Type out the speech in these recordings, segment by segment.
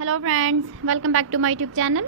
Hello friends, welcome back to my YouTube channel.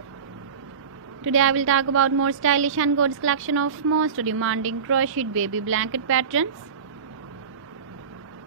Today I will talk about more stylish and gorgeous collection of most demanding crocheted baby blanket patterns.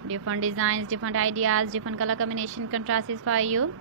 Different designs, different ideas, different color combination contrasts for you.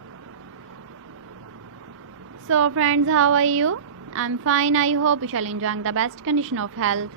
So friends, how are you? I'm fine. I hope you shall enjoy the best condition of health.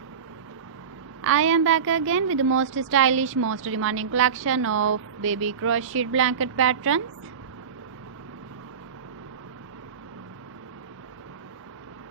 I am back again with the most stylish, most demanding collection of baby crocheted blanket patterns.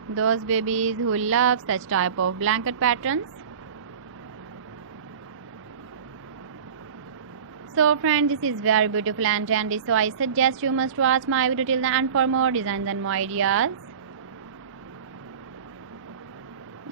Those babies who love such type of blanket patterns. So friends, this is very beautiful and trendy, so I suggest you must watch my video till the end for more designs and more ideas.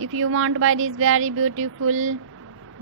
If you want to buy these very beautiful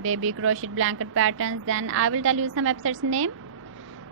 baby crocheted blanket patterns, then I will tell you some websites name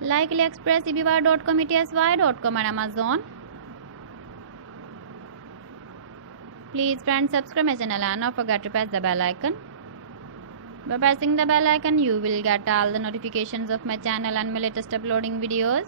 like AliExpress, eBay.com, ETSY.com and Amazon. Please friends, subscribe my channel and don't forget to press the bell icon. By pressing the bell icon, you will get all the notifications of my channel and my latest uploading videos.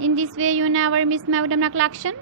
In this way, you never miss my video collection.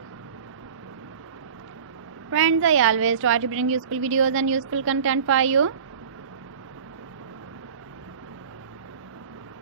Friends, I always try to bring useful videos and useful content for you.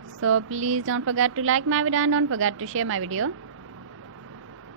So please don't forget to like my video and don't forget to share my video.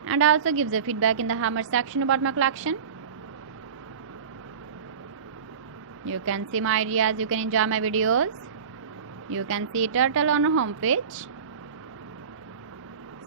And also give the feedback in the comment section about my collection. You can see my ideas, you can enjoy my videos. You can see turtle on our home page.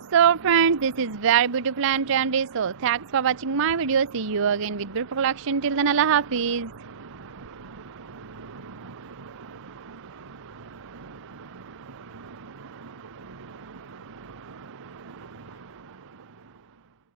So friends, this is very beautiful and trendy. So thanks for watching my video. See you again with beautiful collection. Till then, Allah Hafiz.